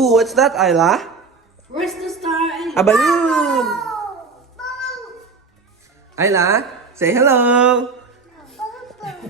Ooh, what's that, Ayla? Where's the star? And A balloon! Ayla, say hello!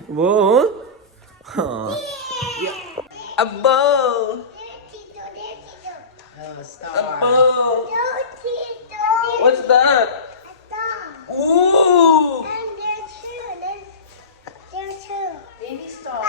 Whoa! Huh. A bow! oh, A star. bow! What's that? Ooh! Baby star.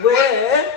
Where?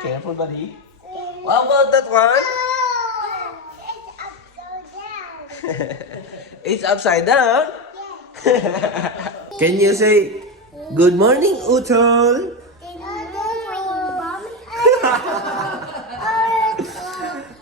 Careful, buddy. How about that one? It's upside down. Can you say, good morning, Utol?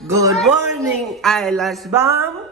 Good morning, Ayla's mom.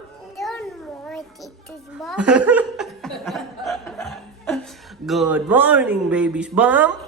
Good morning, baby's mom.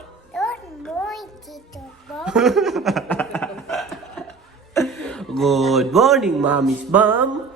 Good morning, mommy's mom.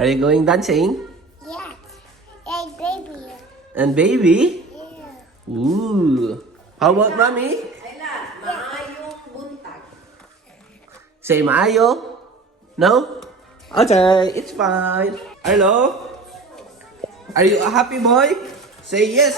Are you going dancing? Yes. Hey, baby. And baby? Yeah. Ooh. How about mommy? Ayla, maayong buntag. Say maayo? No? Okay, it's fine. Hello? Are you a happy boy? Say yes.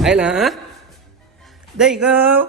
Ayla? There you go.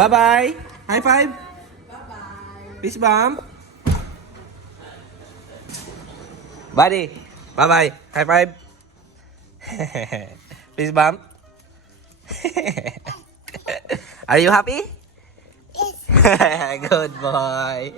Bye-bye. High five. Bye-bye. Peace bomb. Buddy. Bye-bye. High five. Peace bomb. Are you happy? Yes. Good boy.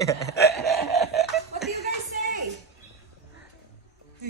What do you guys say?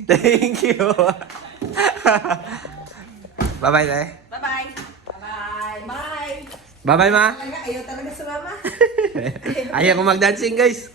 Thank you. Bye-bye, Tay. Bye-bye. Bye-bye. Bye. Bye-bye, ma. Ayaw talaga sa mama. Ayaw ko mag-dancing, guys.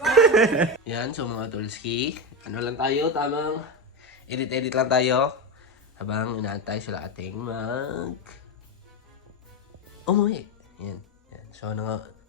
Yan, so mga Tulski. Ano lang tayo, tamang edit-edit lang tayo. Habang inaantay sila ating umuwi. Yan. Yan. So,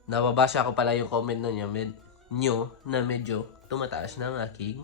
nababasa ko pala yung comment na nyo na medyo tumataas na ang aking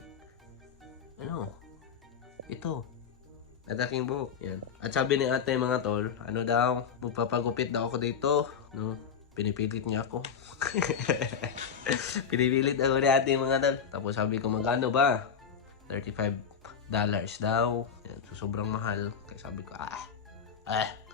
ito. At aking buhok. Yan. At sabi ni ate mga tol, ano daw, magpapagupit daw ako dito. No? Pinipilit niya ako. Pinipilit ako ni ate mga tol. Tapos sabi ko, magkano ba? $35 daw. Yan. So, sobrang mahal. Kaya sabi ko,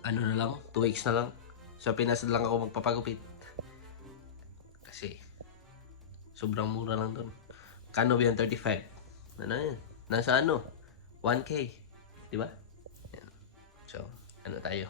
ano na lang, 2 weeks na lang. Sa Pinas na lang ako magpapagupit. Kasi, sobrang mura lang doon. Kano ba yan? 35? Ano yan? Nasa 1K. Diba? Yan. So, ano tayo?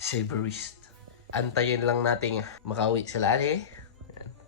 Saberist. Antayin lang natin makauwi sila Yan.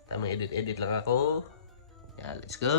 Tamang edit-edit lang ako. Yan, let's go!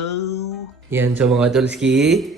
Yan, so mga Tulski.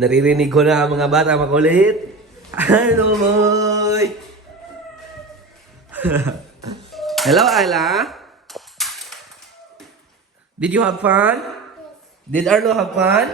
Naririnig ko na ang mga bata makulit. Hello, boy! Hello, Ayla? Did you have fun? Did Arlo have fun?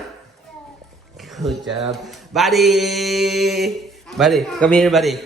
Good job. Buddy! Buddy, come here, buddy.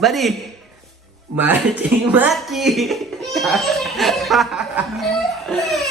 Buddy! Machi!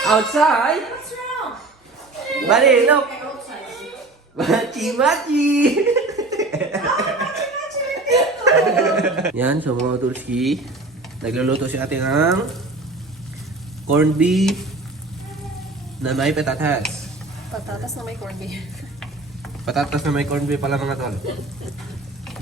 Outside? What's wrong? Buddy, look! Okay, outside. Machi! Yan, so mga Tulski. Nagluluto si ate ng corned beef na may patatas. Patatas na may corned beef. Patatas na may corned beef pala mga tol.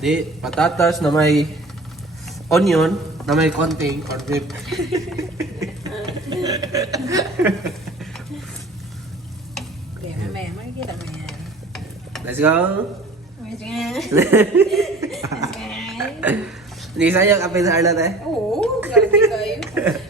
Di, patatas na may onion na may konting corned beef. Kaya mamaya, makikita mo yan. Let's go! Let's go! Hindi sayang kapit sa Arla tayo. Oo, grabe kayo.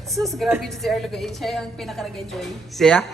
Sus, grabe dito si Arlo kayo. Siya ang pinaka-nag-enjoy. Siya?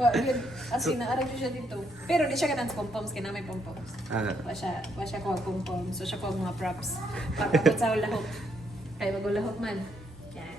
Well, yun, as in, naarap siya dito. Pero di siya ka ng pom-poms, kaya may pom-poms. Wa siya ko pom-poms. So siya ko mga props. Pagkakot sa lahok. Kaya mag-ulahok man. Yan.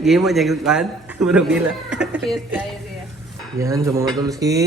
Game mo, jagat pan? Murag bila. Cute kayo siya. Yan, sa mga Tulski.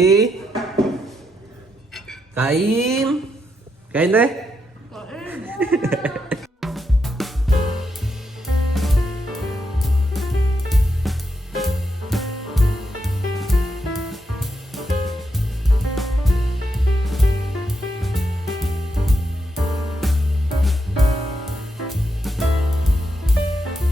Kain! Kain deh!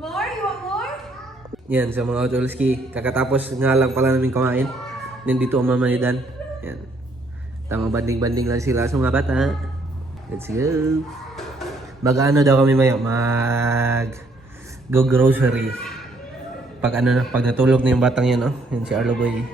More? You want more? Yan, sa mga Otolski. Kakatapos nga lang pala namin kumain. Nandito ang mama ni Dan. Yan. Tama banding-banding lang sila sa mga bata. Let's go. Mag-ano daw kami maya? Go grocery. Pag natulog na yung batang yan, oh. Yan si Arlo Boy.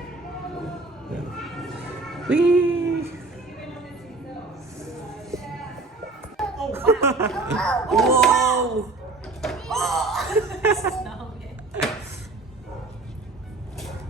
Yan. Whee! Wow!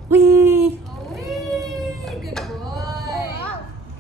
Whee! Good boy.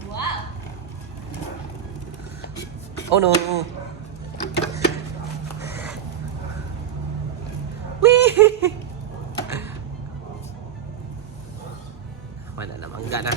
Wow. Oh no! Whee! Wala na mangga na.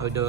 Oh no!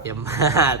Yamat!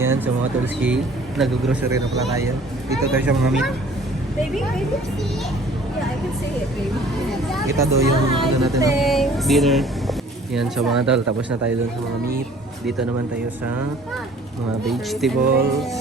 Yan, sa mga Tulski, nag-grocery na pala tayo. Dito tayo sa mga meat. Baby? Yeah, I can see it, baby. Kita do yung ano natin, no? Thanks. Dinner. Yan, sa mga tol, tapos na tayo dun sa mga meat. Dito naman tayo sa mga vegetables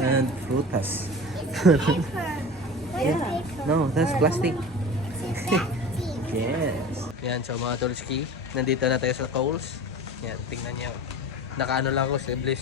and frutas. Yeah. No, that's plastic. Yes. Yan, so mga Tulski, nandito na tayo sa Coles. Yan, tingnan niyo. Nakaano lang ako, sleeveless.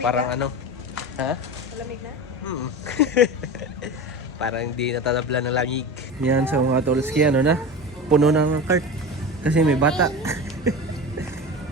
Parang ano? Ha? Malamig na? Parang hindi natatabla ng lamig. Yan, so mga Tulski, ano na? Puno na ang cart. Kasi may bata.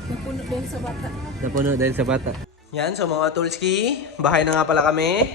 Napuno din sa bata. Napuno dahil sa bata. Yan, so mga Tulski, bahay na nga pala kami.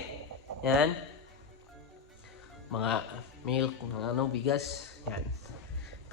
Yan. Mga milk, mga ano, bigas. Yan.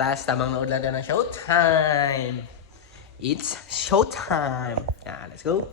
Tapos, tamang naud lang na ng showtime. It's showtime. Yan, let's go.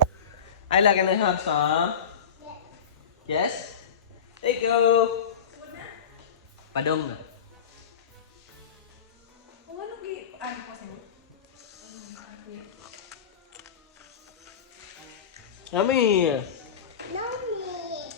I like to have some. Yes? Thank you. Padong na. Ano po sa'yo? Yummy. Mommy.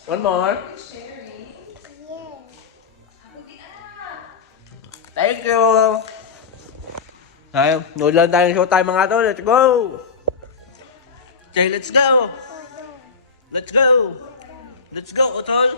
One more. Thank you. Tayo, nood lang tayo ng showtime mga to. Let's go. Okay, let's go. Let's go. Let's go, Utol.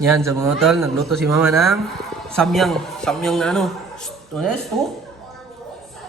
Yan, sa mga Utol, nagluto si Mama ng samyang. Samyang na ano? Ano yan? Stew?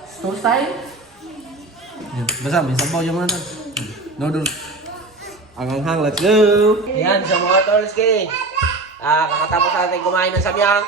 Stew style? Yan, basta may sabaw yung mga Utol. Noodles. Anghang-hang, let's go. Yan, sa mga Utol, let's go. Kakatapos natin kumain ng samyang.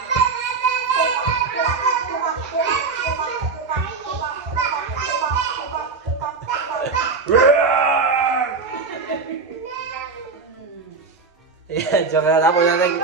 Yan, so kakatapos natin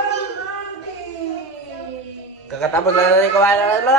kumain ng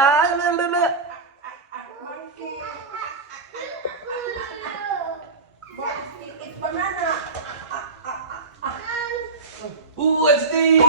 What's this?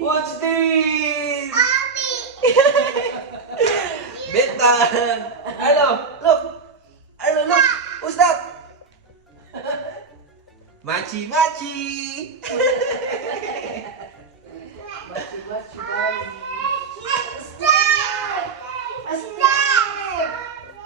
What's this? Bentan! Hello, look! Hello, look! Who's that? Machi, Machi!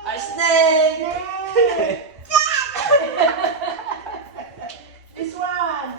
A snake! This one.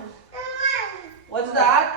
What's that?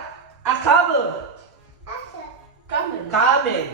A camel! Camel. Camel!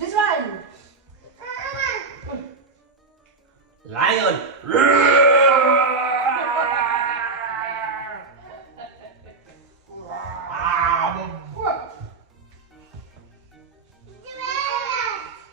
This one. Lion!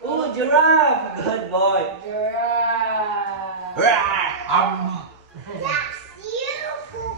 Oh, giraffe! Good boy!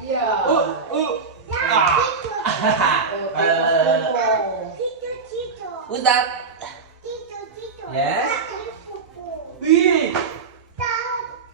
Yeah. Who's that? Yes? Hey!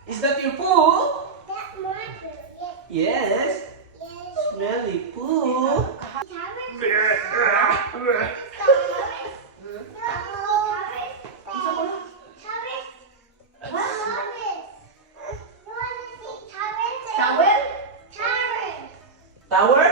Is that your poo? Yes. Smelly poo. Towel? Tower?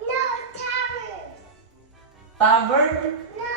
No, tower. Tavern? No.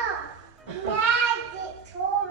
Magic tower.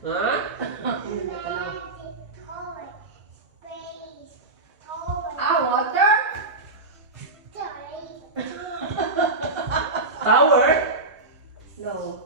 Huh? Magic tower. Tower? No.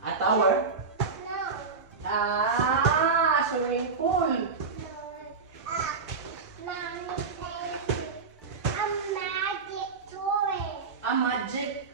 A tower? No. Swimming pool. Mommy, thank you. A magic toy. A magic.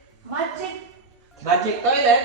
Magic toilet?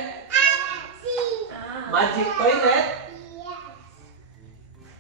See? Magic toilet? Yes.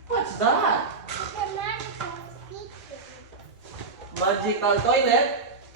What's that? The magical speaking. Magical toilet?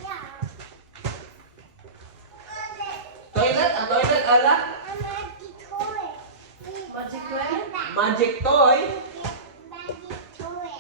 Yeah. Toilet? A toilet, ala? A magic toy. Magic toy? Magic toy? Magic toy.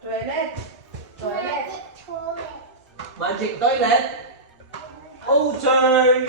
Toilet. Magic toy. Magic toilet? Okay!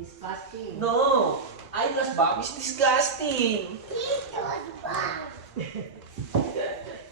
Disgusting. No! Eyeglass bomb is disgusting! This was fun.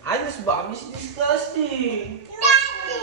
Eyeglass bomb is disgusting! Daddy.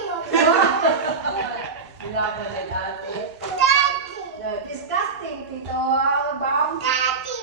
Daddy. Disgusting, Tito. Bam. Daddy.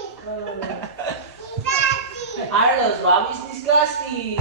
Daddy. Eyeglass bomb is disgusting!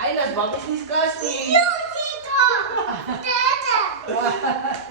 Eyeglass bomb is disgusting!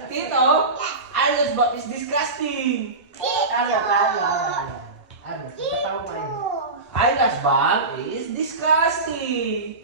Tito! Eyeglass bomb is disgusting! Eyeglass bomb is disgusting!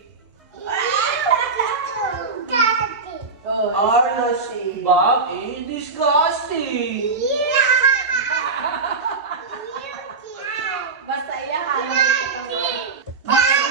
Eyeglass bomb is disgusting! Basta iyahan.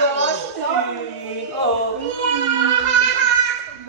Disgusting! Oh!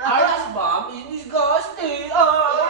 Eyeglass bomb is disgusting! Oh!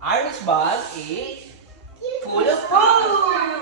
Eyeglass bomb is full of food!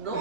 No!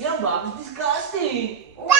Your bomb is disgusting! Uy!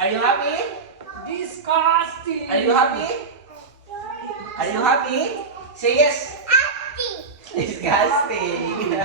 Are you happy? Disgusting. Are you happy? Are you happy? Say yes! Disgusting!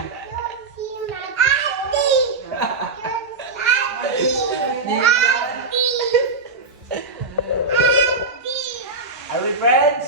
Are we friends?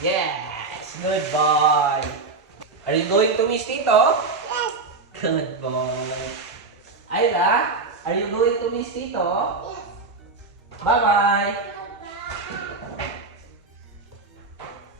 Yes! Good boy! Are you going to miss Tito? Good boy! Ayla, are you going to miss Tito? Bye-bye!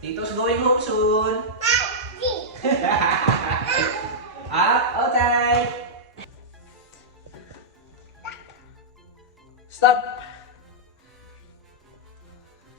Tito's going home soon! Up, outside! Stop!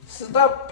Stop!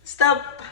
Stop!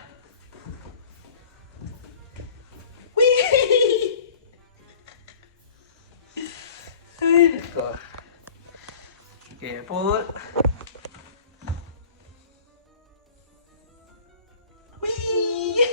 Whee! Ay, nako. Careful. Whee!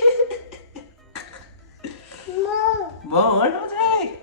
More? Okay.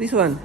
This one.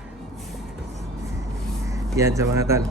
Yan sa mga tal.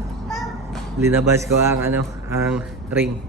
Linabas ko ang ang ring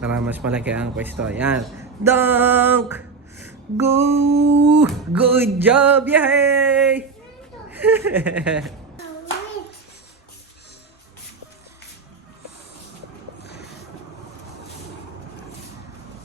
para mas malaki ang pwesto. Yan. Dunk! Go! Good job! Yay!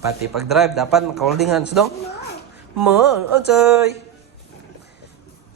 Pati pag-drive dapat maka-holding hands dong. Mo, okay.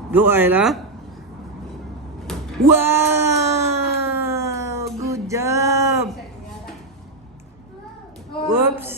Go Ayla. Wow! Good job! Whoops!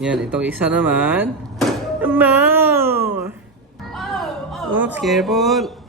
Yan, itong isa naman. More! Oops, careful!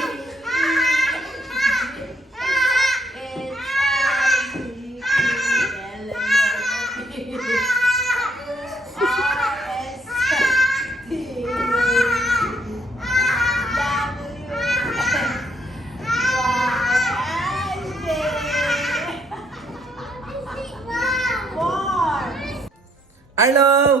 Hello!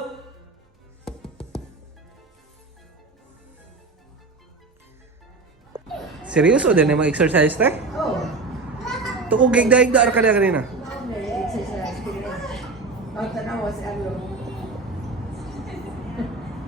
Seryoso din na mag-exercise tayo? Oh. Ito ko gigda-gigda ka na kanina.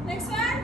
Next one.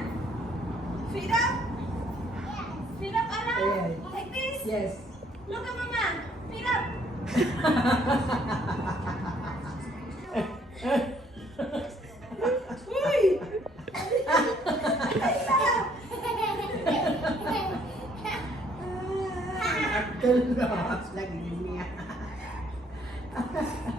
Feet up. Feet up, Anna. Like this. Yes. Look at Mama. Feet up.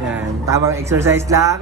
Yan, tamang exercise lang.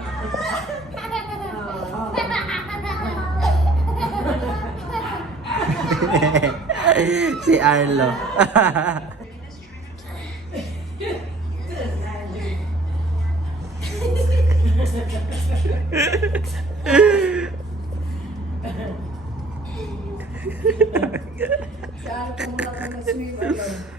Si Arlo.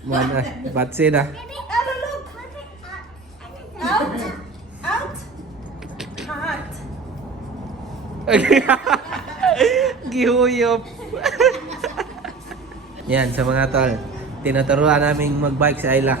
Mana, batsin ah. Out! Out! Hot! Gihuyop. Yan, sa mga tol. Tinuturuan naming mag-bike si Ayla.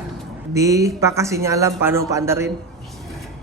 Di pa kasi niya alam paano paandarin.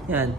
Yan.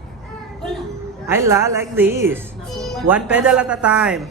Ayla, like this. One pedal at a time.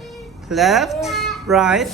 Left, right.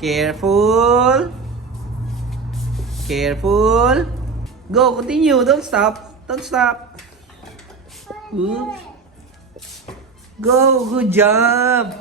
Careful. Careful. Go, continue. Don't stop. Don't stop. Oops. Go, good job.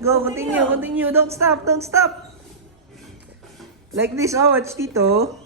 Go, continue, continue. Don't stop, don't stop. Like this, oh, watch dito.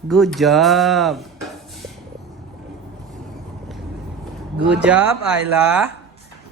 Good job. Good job, Ayla.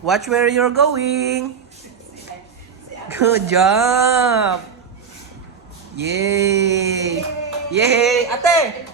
Watch where you're going. Good job. Yay. Yay. Ate.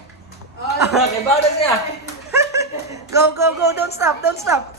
Okay, bawa na siya. Go, go, go. Don't stop, don't stop.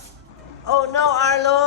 Oh no, Arlo.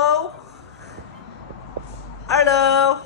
Arlo.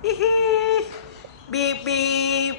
Hihi. Beep, beep.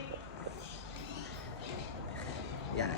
Yan.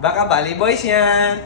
Baka Bali Boys yan.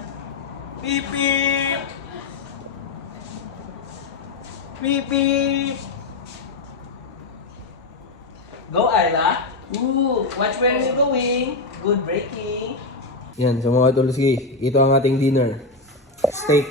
Beep, beep. Beep, beep. Go, Ayla. Ooh, watch where you're going. Good braking. Yan, sa mga tol, sige. Ito ang ating dinner. Steak.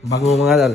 Bango mga tol.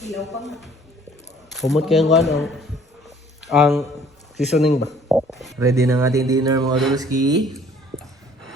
Ilaw pa nga. Humot kayong ano, ang seasoning ba? Ready na ang ating dinner mga tolski.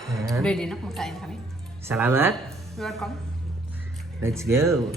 Yan. Ready na, kumakain kami. Salamat. Welcome. Let's go.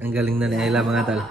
Ang galing na ni Ayla mga tol.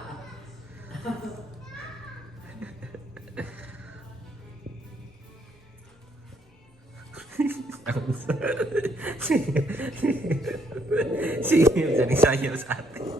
Sayaw sa atin.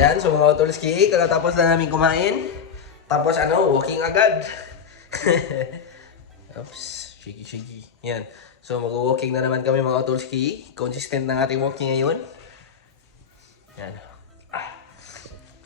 Yan, so mga utolski, kakatapos na namin kumain. Tapos ano, walking agad. Oops, shaky. Yan. So mag-walking na naman kami mga utolski. Consistent ng ating walking ngayon. Yan.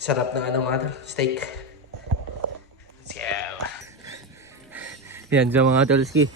Sarap ng ano mga tol, steak. Let's go. Yan, so mga tolski.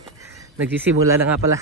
Nagsisimula na nga pala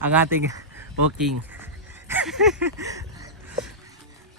ang ating walking.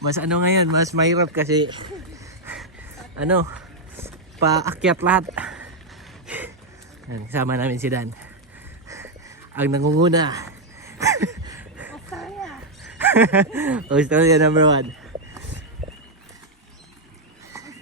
Mas ano ngayon, mas mahirap kasi ano, paakyat lahat. Yan, kasama namin si Dan. Ang nangunguna. Australia number 1.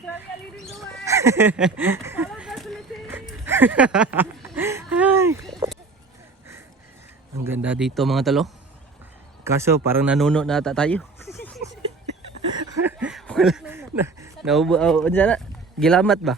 Australia leading the way. Follow the Sulitin. Ang ganda dito mga talo. Kaso parang nanuno na ata tayo. Naubo na. Gilamat ba?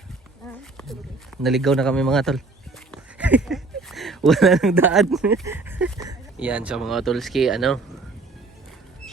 Naligaw na kami mga tol. Wala nang daan. Yan sa mga tolski, ano?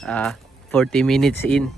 40 minutes in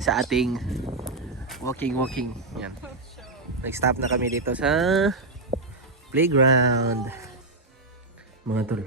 sa ating walking. Yan. Nag-stop na kami dito sa playground. Mga tol.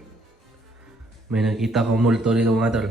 May nakita kong multo dito mga tol.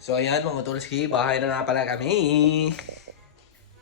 So ayan mga tolski, bahay na nga pala kami.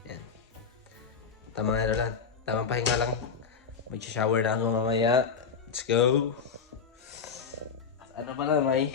Yan. Tamang ano lang, tamang pahinga lang. Mag-shower na ako mamaya. Let's go. Ano pala may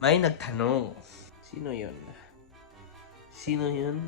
nagtanong. Sino yun? Sino yun?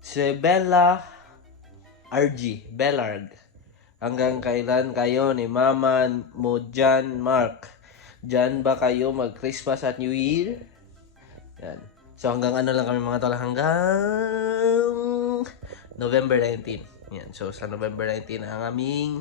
Si Bella RG. Bellarg. Hanggang kailan kayo ni Mama mo dyan, Mark? Dyan ba kayo mag-Christmas at New Year? Yan. So hanggang ano lang kami mga tol, hanggang November 19. Yan. So sa November 19 ang aming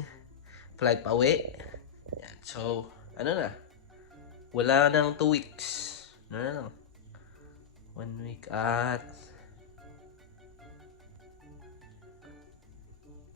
flight pa uwi. Yan. So ano na? Wala nang 2 weeks. Ano na lang? 1 week at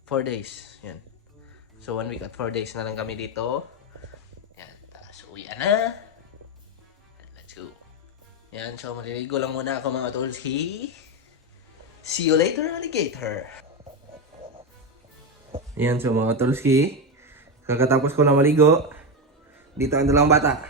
4 days. Yan. So 1 week at 4 days na lang kami dito. Yan. Tapos uwi na. Let's go. Yan, so maliligo lang muna ako mga tolski. See you later, alligator. Yan, so mga tolski. Kakatapos ko na maligo. Dito ang dalawang bata.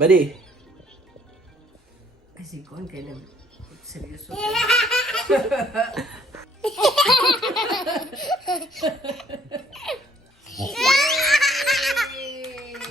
Buddy. Kasi kung kayo na seryoso.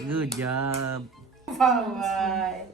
Good job. Bye.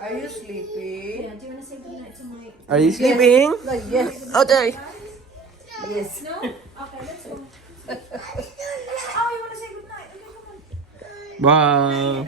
Are you sleeping? Yeah, do you want to say goodnight to my... Are you sleeping? No, yes. Okay. Yes. No? Okay, let's go. Oh, you want to say goodnight? Okay, come on. Bye.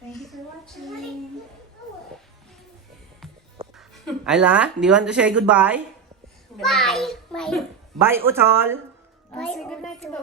Thank you for watching. Ayla, do you want to say goodbye? Bye. Bye. Bye, Utol. Say goodnight to the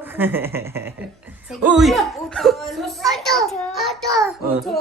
Uy! Utol. Auto.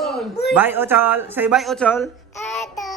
Bye, Utol. Say bye, Utol. Auto.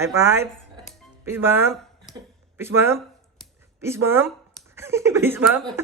High five. Peace bump. Peace bump. Peace bump. Peace bump.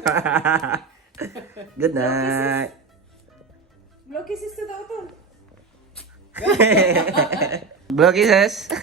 Good night. Blow kisses to the auto. Blow kisses.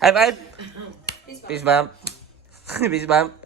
High five. Peace bump. Peace bump.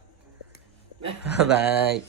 Bye.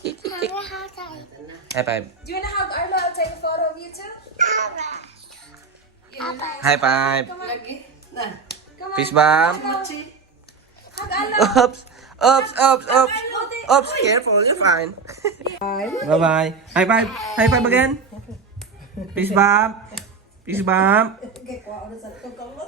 High five. Do you want to hug Arla? I'll take a photo of you too. High five. Lagi. Na. Come on. Peace bump. Machi. Hug Arla. Oops. Oops. Oops. Oops. Oops. Careful. You're fine. Bye bye. High five. High five again. Peace bump. Peace bump. Okay, kuha ko na sa tukang mo.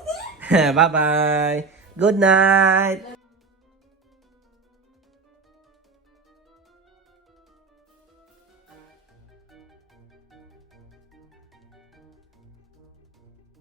Bye bye. Good night.